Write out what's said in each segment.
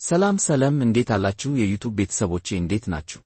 ሰላም እንዴት አላችሁ የዩቲዩብ ቤተሰቦቼ እንዴት ናችሁ?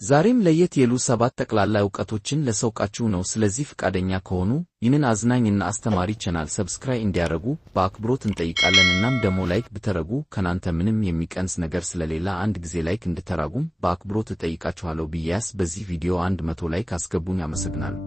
ዛሬም ለየት ያሉ 7 ጠቅላላ ዕውቀቶችን ለሰውቃችሁ ነው። ስለዚህ ፍቃደኛ ከሆኑ ይህንን አዝናኝና አስተማሪ ቻናል ሰብስክራይብ እንዲያደርጉ በአክብሮት እንጠይቃለን። እናም ደግሞ ላይክ ብታደርጉ ከናንተ ምንም የሚቀንስ ነገር ስለሌለ አንድ ጊዜ ላይክ እንድታደርጉም በአክብሮት እጠይቃችኋለሁ። ቢያንስ በዚህ ቪዲዮ 100 ላይክ አስገቡኝ። አመሰግናለሁ።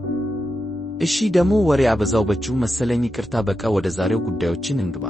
እሺ ደግሞ ወሬ አበዛውባችሁ መሰለኝ፣ ይቅርታ። በቃ ወደ ዛሬው ጉዳዮችን እንግባ።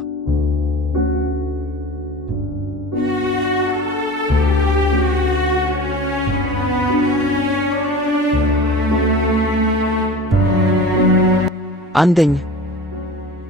አንደኛ፣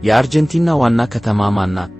የአርጀንቲና ዋና ከተማ ማን ናት?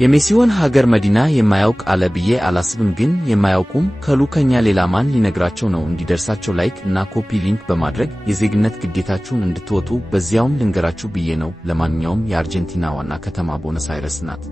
የሜሲውን ሀገር መዲና የማያውቅ አለ ብዬ አላስብም። ግን የማያውቁም ካሉ ከኛ ሌላ ማን ሊነግራቸው ነው? እንዲደርሳቸው ላይክ እና ኮፒ ሊንክ በማድረግ የዜግነት ግዴታችሁን እንድትወጡ በዚያውም ልንገራችሁ ብዬ ነው። ለማንኛውም የአርጀንቲና ዋና ከተማ ቦነስ አይረስ ናት።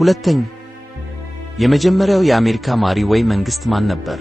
ሁለተኛ፣ የመጀመሪያው የአሜሪካ መሪ ወይ መንግስት ማን ነበር?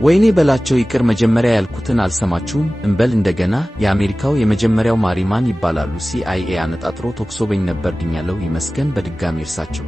ወይኔ በላቸው፣ ይቅር መጀመሪያ ያልኩትን አልሰማችሁም እንበል እንደገና። የአሜሪካው የመጀመሪያው መሪ ማን ይባላሉ? CIA አነጣጥሮ ተኩሶብኝ ነበር፣ ድኛለሁ ይመስገን። በድጋሚ እርሳቸው።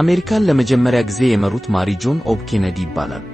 አሜሪካን ለመጀመሪያ ጊዜ የመሩት መሪ ጆን ኤፍ ኬነዲ ይባላሉ።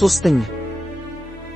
ሶስተኛ፣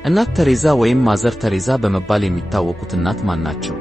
እናት ተሬዛ ወይም ማዘር ተሬዛ በመባል የሚታወቁት እናት ማን ናቸው?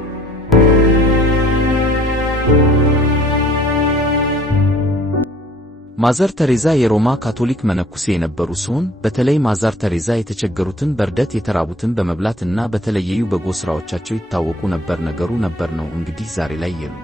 ማዘር ተሬዛ የሮማ ካቶሊክ መነኩሴ የነበሩ ሲሆን በተለይ ማዘር ተሬዛ የተቸገሩትን፣ በርደት የተራቡትን በመብላት እና በተለያዩ በጎ ሥራዎቻቸው ይታወቁ ነበር። ነገሩ ነበር ነው እንግዲህ ዛሬ ላይ የሉ።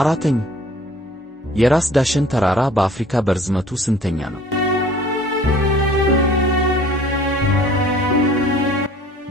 አራተኛ፣ የራስ ዳሸን ተራራ በአፍሪካ በርዝመቱ ስንተኛ ነው?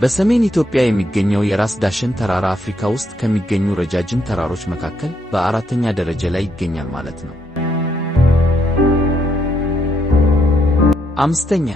በሰሜን ኢትዮጵያ የሚገኘው የራስ ዳሸን ተራራ አፍሪካ ውስጥ ከሚገኙ ረጃጅም ተራሮች መካከል በአራተኛ ደረጃ ላይ ይገኛል ማለት ነው። አምስተኛ፣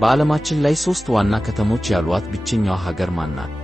በዓለማችን ላይ 3 ዋና ከተሞች ያሏት ብቸኛዋ ሀገር ማን ናት?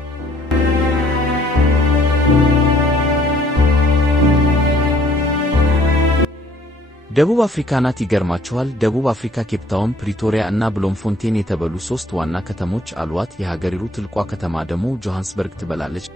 ደቡብ አፍሪካ ናት። ይገርማችኋል፣ ደቡብ አፍሪካ ኬፕታውን፣ ፕሪቶሪያ እና ብሎምፎንቴን የተባሉ 3 ዋና ከተሞች አሏት። የሀገሪቱ ትልቋ ከተማ ደግሞ ጆሃንስበርግ ትባላለች።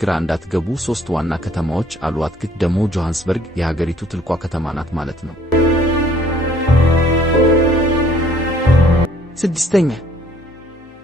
ግራ እንዳትገቡ፣ 3 ዋና ከተማዎች አሏት፣ ግን ደግሞ ጆሃንስበርግ የሀገሪቱ ትልቋ ከተማ ናት ማለት ነው። ስድስተኛ፣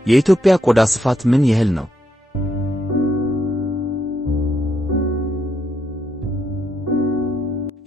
የኢትዮጵያ ቆዳ ስፋት ምን ያህል ነው?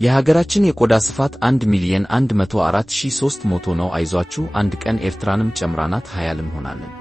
የሀገራችን የቆዳ ስፋት 1,104,300 ነው። አይዟችሁ፣ አንድ ቀን ኤርትራንም ጨምራናት 20 እንሆናለን።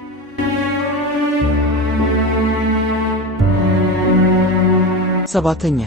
ሰባተኛ፣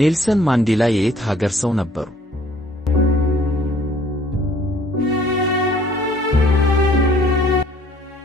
ኔልሰን ማንዴላ የየት ሀገር ሰው ነበሩ?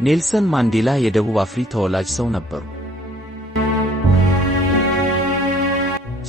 ኔልሰን ማንዴላ የደቡብ አፍሪካ ተወላጅ ሰው ነበሩ።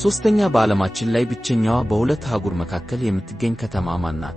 ሶስተኛ፣ በዓለማችን ላይ ብቸኛዋ በሁለት አህጉር መካከል የምትገኝ ከተማ ማን ናት?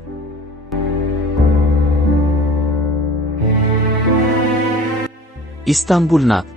ኢስታንቡል ናት።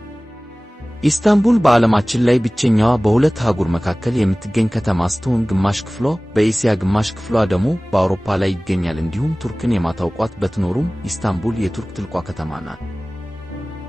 ኢስታንቡል በዓለማችን ላይ ብቸኛዋ በሁለት አህጉር መካከል የምትገኝ ከተማ ስትሆን ግማሽ ክፍሏ በኤስያ ግማሽ ክፍሏ ደግሞ በአውሮፓ ላይ ይገኛል። እንዲሁም ቱርክን የማታውቋት በትኖሩም ኢስታንቡል የቱርክ ትልቋ ከተማ ናት።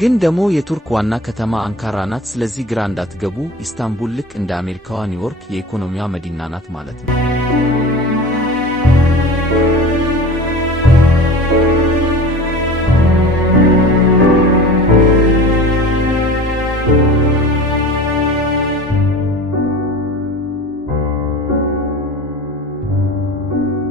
ግን ደግሞ የቱርክ ዋና ከተማ አንካራ ናት። ስለዚህ ግራ እንዳትገቡ፣ ኢስታንቡል ልክ እንደ አሜሪካዋ ኒውዮርክ የኢኮኖሚዋ መዲና ናት ማለት ነው።